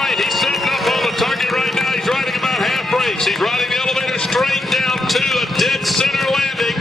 He's setting up on the target right now. He's riding about half brakes. He's riding the elevator straight down to a dead center landing.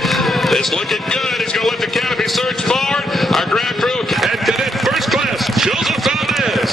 It's looking good. He's going to let the canopy surge forward. Our ground crew at cadet first class, Joseph Valdez.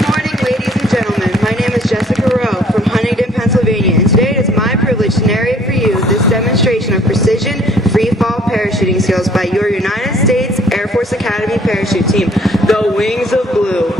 Good morning, ladies and gentlemen. My name is Jessica Rowe from Huntington, Pennsylvania, and today it is my privilege to narrate for you this demonstration of precision free-fall parachuting skills by your United States Air Force Academy parachute team, the Wings of Blue.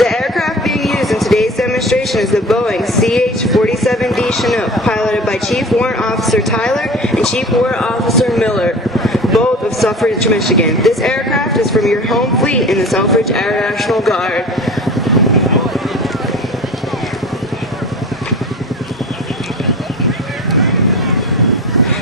The aircraft being used in today's demonstration is the Boeing CH-47 Chinook, piloted by Chief Warrant Officer Tyler and Chief Warrant Officer Miller, both of Selfridge, Michigan. This aircraft is from your home fleet in the Selfridge Air National Guard.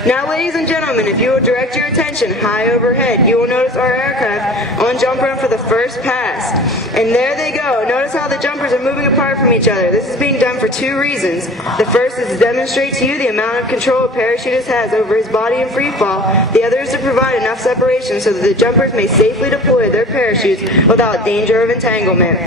Now, ladies and gentlemen, if you will direct your attention high overhead, you will notice our aircraft on jump run for the first pass. And there they go. Notice how the jumpers are moving apart from each other. This is being done for two reasons. The first is to demonstrate to you the amount of control a parachutist has over his body in free fall. The other is to provide enough separation so that the jumpers may safely deploy their parachutes without danger of entanglement.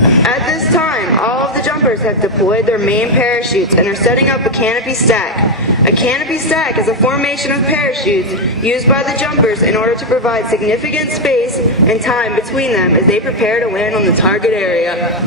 At this time, all of the jumpers have deployed their main parachutes and are setting up a canopy stack. A canopy stack is a formation of parachutes used by the jumpers in order to provide significant space and time between them as they prepare to land on the target area.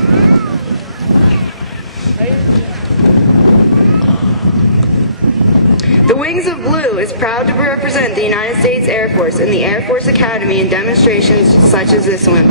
The Wings of Blue is proud to represent the United States Air Force and the Air Force Academy in demonstrations such as this one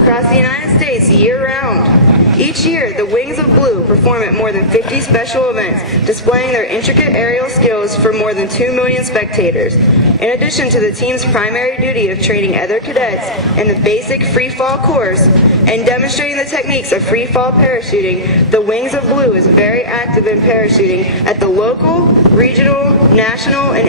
across the United States year-round. Each year, the Wings of Blue perform at more than 50 special events, displaying their intricate aerial skills for more than 2 million spectators. In addition to the team's primary duty of training other cadets in the basic free fall course and demonstrating the techniques of free fall parachuting, the Wings of Blue is very active in parachuting at the local, regional, national, and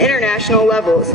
international levels.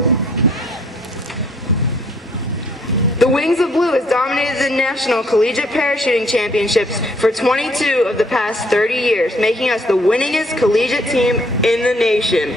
The Wings of Blue has dominated the National Collegiate Parachuting Championships for 22 of the past 30 years, making us the winningest collegiate team in the nation.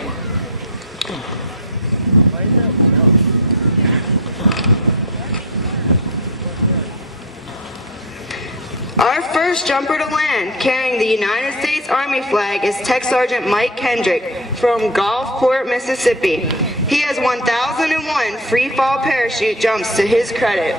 Our first jumper to land, carrying the United States Army flag, is Tech Sergeant Mike Kendrick from Gulfport, Mississippi. He has 1,001 free fall parachute jumps to his credit.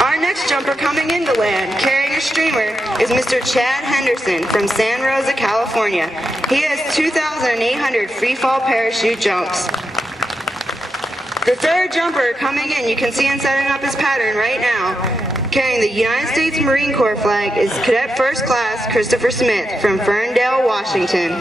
Our next jumper coming in to land, carrying a streamer, is Mr. Chad Henderson from San Rosa, California. He has 2,800 free fall parachute jumps. The third jumper coming in, you can see him setting up his pattern right now, carrying the United States Marine Corps flag, is Cadet First Class Christopher Smith from Ferndale, Washington.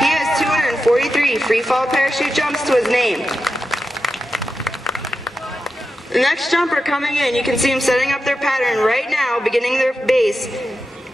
He has 243 free fall parachute jumps to his name. The next jumper coming in, you can see him setting up their pattern right now, beginning their base,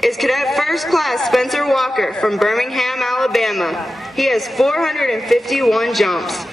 is Cadet First Class Spencer Walker from Birmingham, Alabama. He has 451 jumps.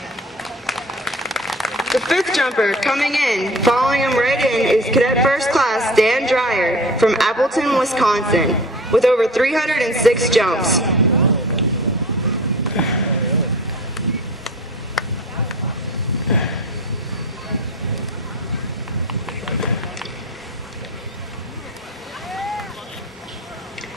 The fifth jumper coming in, following him right in, is Cadet First Class Dan Dreyer from Appleton, Wisconsin, with over 306 jumps.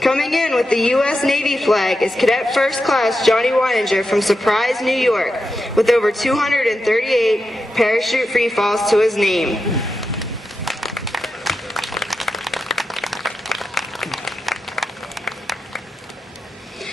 Coming in with the U.S. Navy flag is Cadet First Class Johnny Weininger from Surprise, New York, with over 238 parachute free falls to his name.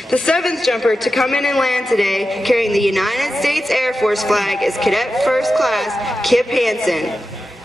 The seventh jumper to come in and land today, carrying the United States Air Force flag, is Cadet First Class Kip Hansen,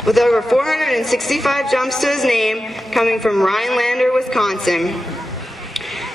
with over 465 jumps to his name, coming from Rhinelander, Wisconsin.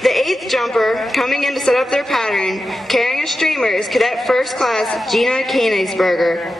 The eighth jumper coming in to set up their pattern, carrying a streamer, is Cadet First Class Gina Koenigsberger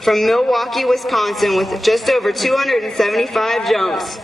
from Milwaukee, Wisconsin, with just over 275 jumps.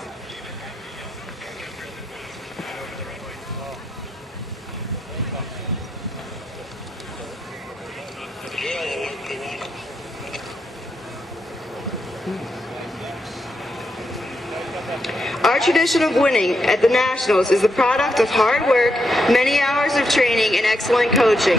Our tradition of winning at the Nationals is the product of hard work, many hours of training, and excellent coaching.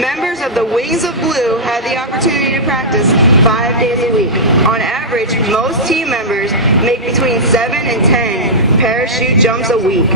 Members of the Wings of Blue have the opportunity to practice 5 days a week. On average, most team members make between 7 and 10 parachute jumps a week.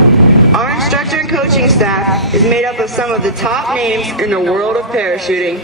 Our instructor and coaching staff is made up of some of the top names in the world of parachuting.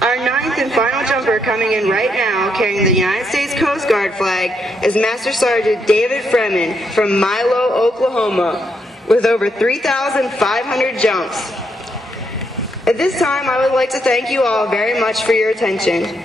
Our 9th and final jumper coming in right now, carrying the United States Coast Guard flag, is Master Sergeant David Freeman from Milo, Oklahoma, with over 3,500 jumps. At this time, I would like to thank you all very much for your attention.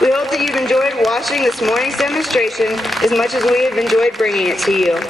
We hope that you've enjoyed watching this morning's demonstration as much as we have enjoyed bringing it to you.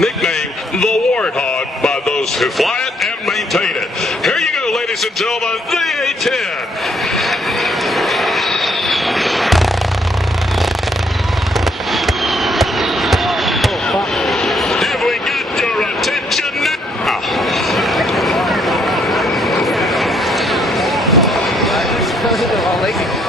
Nicknamed the Warthog by those who fly it and maintain it. Here you go, ladies and gentlemen, the A-10. Have we got your attention now?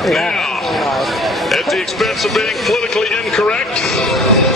Now, at the expense of being politically incorrect,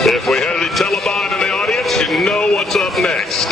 if we had any Taliban in the audience, you know what's up next.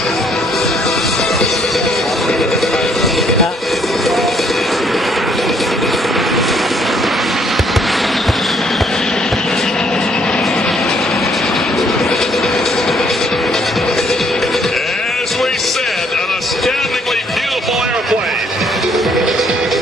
As we said, an astoundingly beautiful airplane.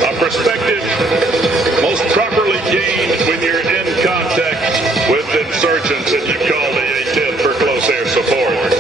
A perspective most properly gained when you're in contact with insurgents and you call the A-10 for close air support.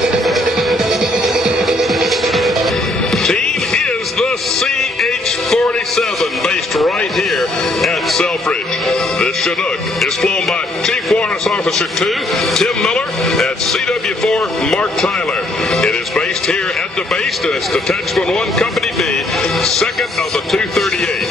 Team is the CH-47 based right here at Selfridge. This Chinook is flown by Chief Warrant Officer 2, Tim Miller, at CW4, Mark Tyler. It is based here at the base, and it's Detachment 1, Company B, second of the 238.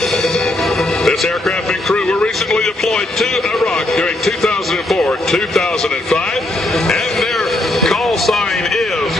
This aircraft and crew were recently deployed to Iraq during 2004-2005, and their call sign is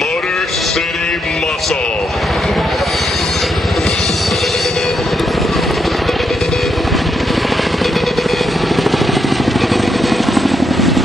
Motor City Muscle.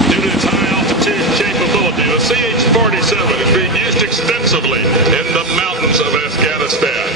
Due to its high altitude capability, the CH-47 is being used extensively in the mountains of Afghanistan.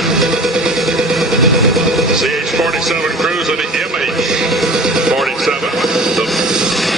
CH-47 crews of the MH-47, the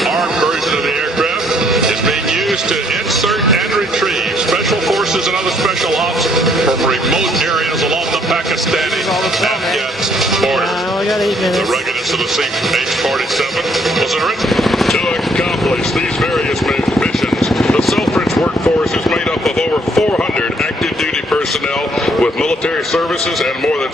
armed version of the aircraft, is being used to insert and retrieve special forces and other special ops from remote areas along the Pakistani-Afghan border. The ruggedness of the CH-47 was enriched to accomplish these various missions. The Selfridge workforce is made up of over 400 active duty personnel with military services and more than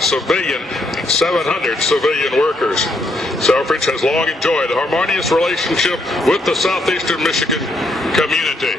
700 civilian workers. Selfridge has long enjoyed a harmonious relationship with the southeastern Michigan community.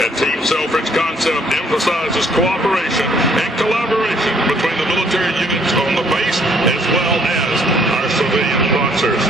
And Team Selfridge concept emphasizes cooperation and collaboration between the military units on the base as well as our civilian sponsors.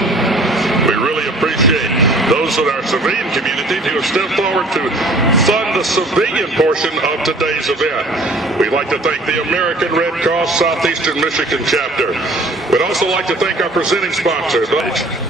We really appreciate those in our civilian community who have stepped forward to fund the civilian portion of today's event. We'd like to thank the American Red Cross Southeastern Michigan chapter. We'd also like to thank our presenting sponsors.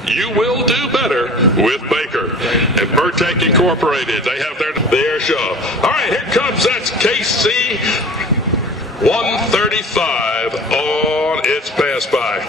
You will do better with Baker and Burtech Incorporated. They have the Airshow. All right, here comes that KC-135 on its pass-by.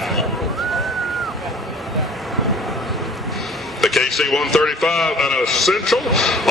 The KC-135, an essential,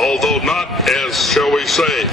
although not as, shall we say,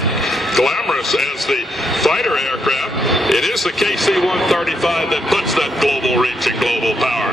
glamorous as the fighter aircraft, it is the KC-135 that puts that global reach and global power.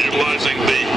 Utilizing the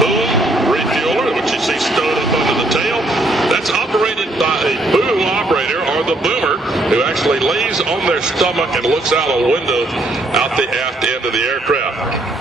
boom refueler, which you see stowed up under the tail, that's operated by a boom operator, or the boomer, who actually lays on their stomach and looks out a window out the aft end of the aircraft,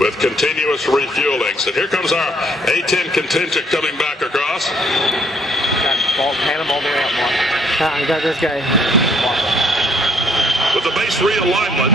with continuous refuelings. And here comes our A-10 contingent coming back across. Hand him all the way up, Mark. I got this guy. With the base realignment,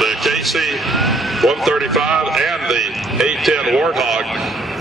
the KC-135 and the A-10 Warthog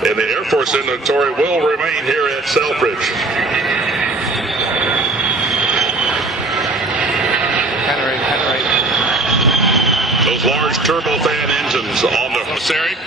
in the Air Force inventory will remain here at Selfridge. Kind of right. Those large turbofan engines engines on the series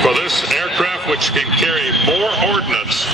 for this aircraft, which can carry more ordnance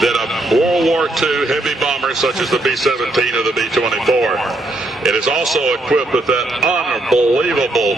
than a World War II heavy bomber such as the B-17 or the B-24. It is also equipped with that unbelievable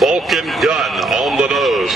Vulcan gun on the nose,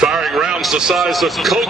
firing rounds the size of Coke